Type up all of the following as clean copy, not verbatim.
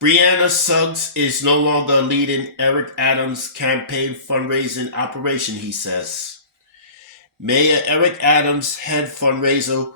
Brianna Suggs is no longer leading Eric Adams' campaign fundraising operation, he says. Mayor Eric Adams' head fundraiser,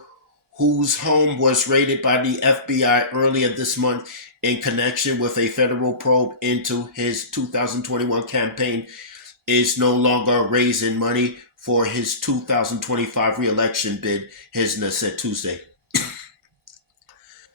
whose home was raided by the FBI earlier this month in connection with a federal probe into his 2021 campaign, is no longer raising money for his 2025 reelection bid, Hisner said Tuesday.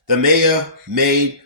The mayor made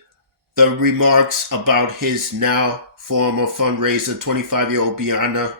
the remarks about his now former fundraiser, 25-year-old Brianna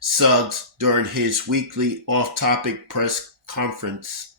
Suggs, during his weekly off topic press conference.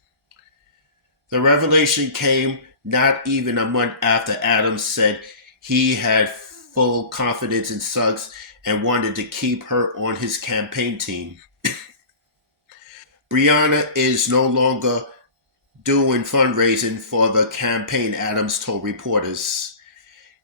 The revelation came not even a month after Adams said he had full confidence in Suggs and wanted to keep her on his campaign team. Brianna is no longer doing fundraising for the campaign, Adams told reporters.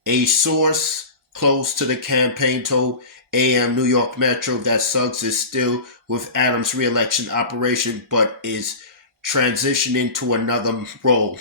A source close to the campaign told AM New York Metro that Suggs is still with Adams' reelection operation but is transitioning to another role.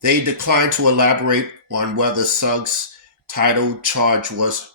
They declined to elaborate on whether Suggs' title charge was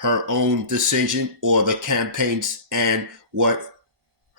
her own decision or the campaign's and what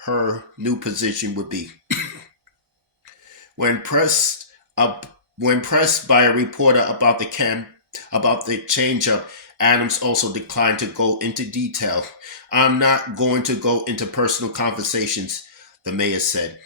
her new position would be. When pressed when pressed by a reporter about the change-up, Adams also declined to go into detail. I'm not going to go into personal conversations, the mayor said.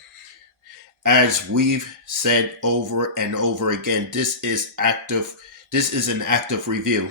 As we've said over and over again, this is an active review.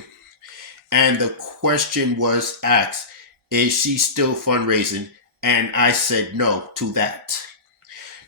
And the question was asked, is she still fundraising? And I said no to that.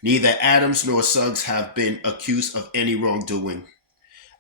Neither Adams nor Suggs have been accused of any wrongdoing.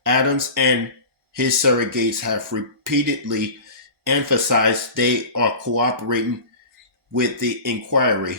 Adams and his surrogates have repeatedly emphasized they are cooperating with the inquiry.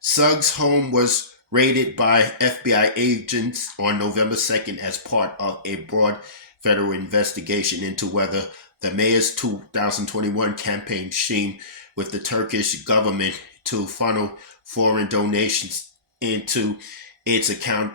Suggs' home was raided by FBI agents on November 2nd as part of a broad federal investigation into whether the mayor's 2021 campaign schemed with the Turkish government to funnel foreign donations into its account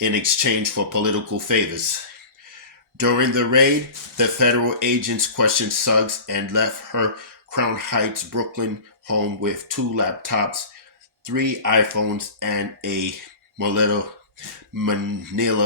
in exchange for political favors. During the raid, the federal agents questioned Suggs and left her Crown Heights, Brooklyn home with 2 laptops, 3 iPhones, and a Manila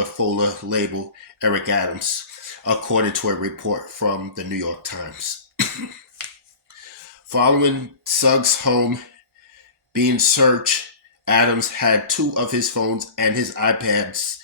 folder labeled Eric Adams, according to a report from the New York Times. Following Suggs' home being searched, Adams had 2 of his phones and his iPads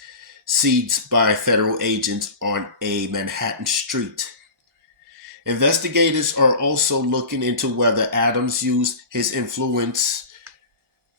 seized by federal agents on a Manhattan street. Investigators are also looking into whether Adams used his influence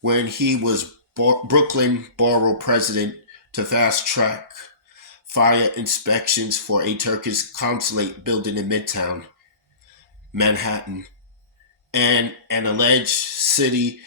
when he was Brooklyn borough president to fast-track fire inspections for a Turkish consulate building in Midtown Manhattan and an alleged city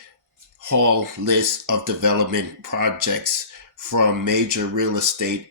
hall list of development projects from major real estate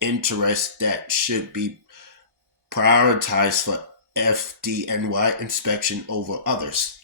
interests that should be prioritized for FDNY inspection over others.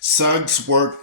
Suggs worked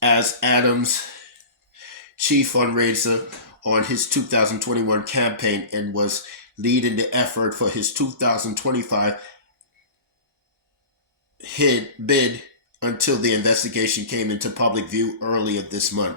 as Adams' chief fundraiser on his 2021 campaign and was leading the effort for his 2025 bid until the investigation came into public view earlier this month.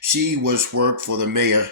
She has worked for the mayor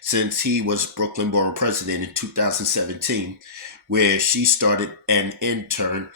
since he was Brooklyn Borough President in 2017, where she started an intern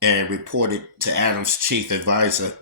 and reported to Adams' chief advisor,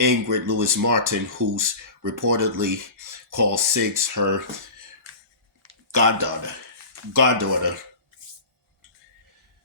Ingrid Lewis Martin, who's reportedly called Suggs her goddaughter.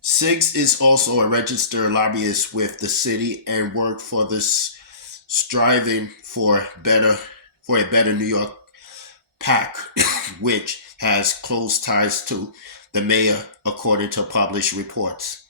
Suggs is also a registered lobbyist with the city and worked for this striving for a better New York PAC, which has close ties to the mayor, according to published reports.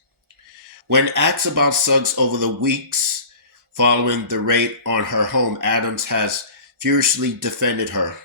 When asked about Suggs over the weeks following the raid on her home, Adams has furiously defended her.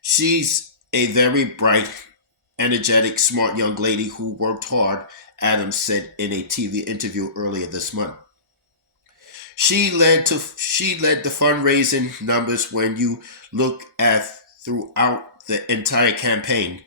She's a very bright, energetic, smart young lady who worked hard, Adams said in a TV interview earlier this month. She led the fundraising numbers when you look at throughout the entire campaign,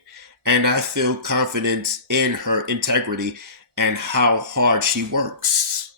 and I feel confident in her integrity and how hard she works.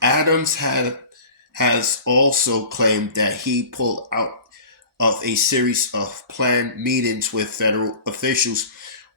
Adams has also claimed that he pulled out of a series of planned meetings with federal officials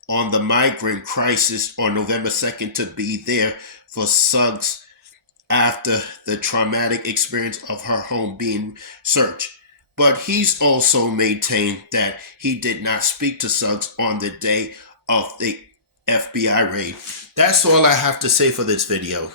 on the migrant crisis on November 2nd to be there for Suggs after the traumatic experience of her home being searched. But he's also maintained that he did not speak to Suggs on the day of the FBI raid. That's all I have to say for this video.